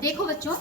देखो बच्चों,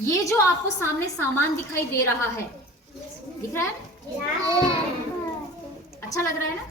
ये जो आपको सामने सामान दिखाई दे रहा है, दिख रहा है? अच्छा लग रहा है ना?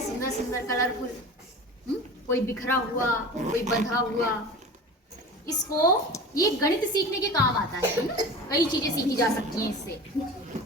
सुंदर सुंदर कलरफुल। कोई बिखरा हुआ, कोई बंधा हुआ। इसको ये गणित सीखने के काम आता है। कई चीजें सीखी जा सकती हैं इससे।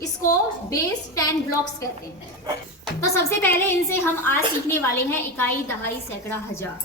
इसको बेस 10 ब्लॉक्स कहते हैं। तो सबसे पहले इनसे हम आज सीखने वाले हैं इकाई, दहाई, सैकड़ा, हजार।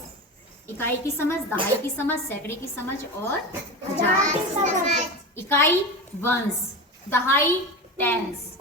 इकाई की समझ, दहाई की समझ, सैकड़े की समझ और हजार की समझ। इकाई वंस, दहाई टेंस,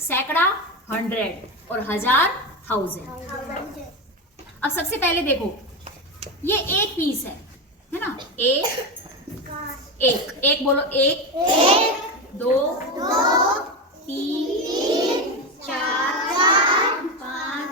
सैकड़ा 100 और हजार 1000। अब सबसे पहले देखो, ये एक पीस है ना? एक बोलो, एक, दो, तीन, चार, 5,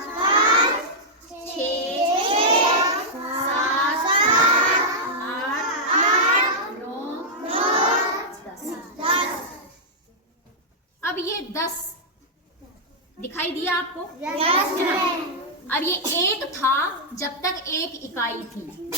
6, 7, 8, 9, 10। अब ये 10 दिखाई दिया आपको? अब ये एक था जब तक एक इकाई थी,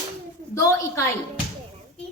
2 इकाई,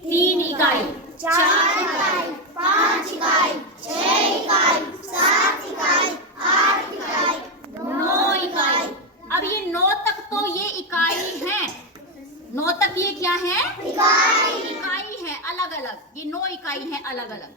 3 इकाई, 4 इकाई, 5 इकाई, 6 इकाई, 7 इकाई, 8 इकाई, 9 इकाई। अब ये 9 तक तो ये इकाई है। 9 तक ये क्या है? इकाई है, अलग अलग। ये 9 इकाई है अलग अलग।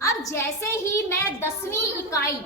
अब जैसे ही मैं 10वीं इकाई,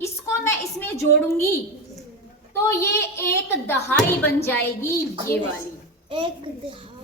इसको मैं इसमें जोड़ूंगी तो ये एक दहाई बन जाएगी। ये वाली एक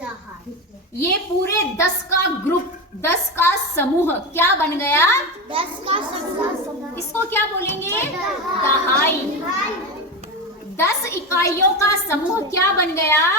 दहाई। ये पूरे 10 का ग्रुप, 10 का समूह क्या बन गया? 10 का समूह। इसको क्या बोलेंगे? दहाई। 10 इकाइयों का समूह क्या बन गया?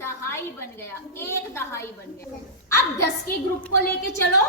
दहाई बन गया। एक दहाई बन गया। अब 10 के ग्रुप को लेके चलो।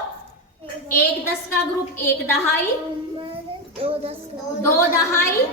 एक 10 का ग्रुप, एक दहाई, 2 दहाई,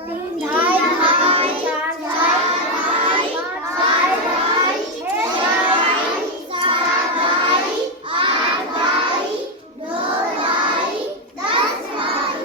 3 दहाई, 4 दहाई, 5 दहाई, 6 दहाई, 7 दहाई, 8 दहाई, 9 दहाई, 10 दहाई।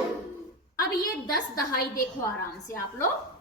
अब ये 10 दहाई देखो आराम से आप लोग।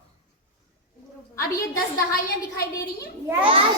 अब ये 10 दहाइयां दिखाई दे रही हैं? यस।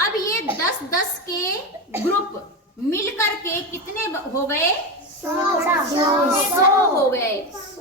अब ये 10 के ग्रुप मिलकर के कितने हो गए? 100 हो गए।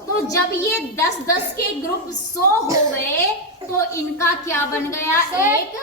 तो जब ये 10 के ग्रुप 100 हो गए तो इनका क्या बन गया? एक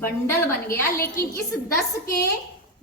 बंडल बन गया। लेकिन इस 10 के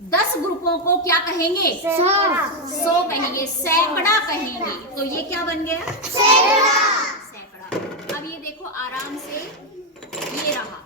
10 ग्रुपों को क्या कहेंगे? 100 कहेंगे, सैकड़ा कहेंगे। तो ये क्या बन गया? सैकड़ा। अब ये देखो आराम से, ये रहा,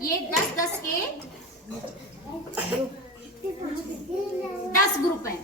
ये 10 के 10 ग्रुप हैं,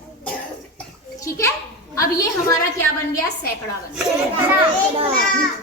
ठीक है। अब ये हमारा क्या बन गया? सैकड़ा बन गया।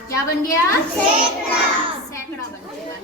क्या बन गया? सैकड़ा बन गया।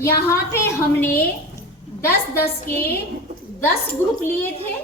यहाँ पे हमने 10 के 10 ग्रुप लिए थे,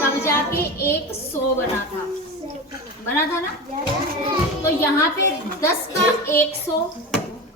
तब जाके एक 100 बना था ना? तो यहाँ पे 10 का 100,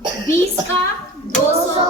20 का 200,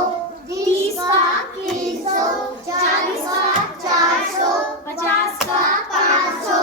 30 का 300, 40 का 400, 50 का 500,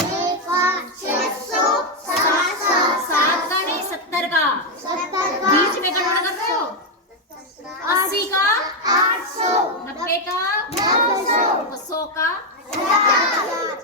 6 का 600, 7 का नहीं 70 का, बीच में गड़बड़ कर रहे हो, 80 का 800, 90 का 900, 100 का 1000।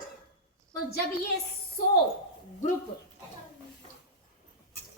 तो जब ये 100 ग्रुप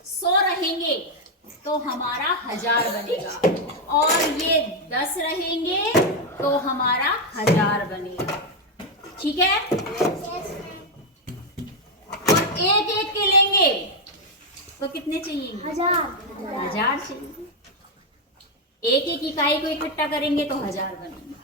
100 रहेंगे तो हमारा 1000 बनेगा, और ये 10 रहेंगे तो हमारा 1000 बनेगा, ठीक है। और एक के लेंगे तो कितने चाहिए? 1000 चाहिए। एक इकाई को इकट्ठा करेंगे तो 1000 बनेगा।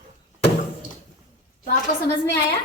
तो आपको समझ में आया?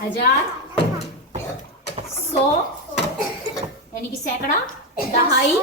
1000, 100 यानी कि सैकड़ा, दहाई,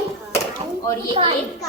और ये एक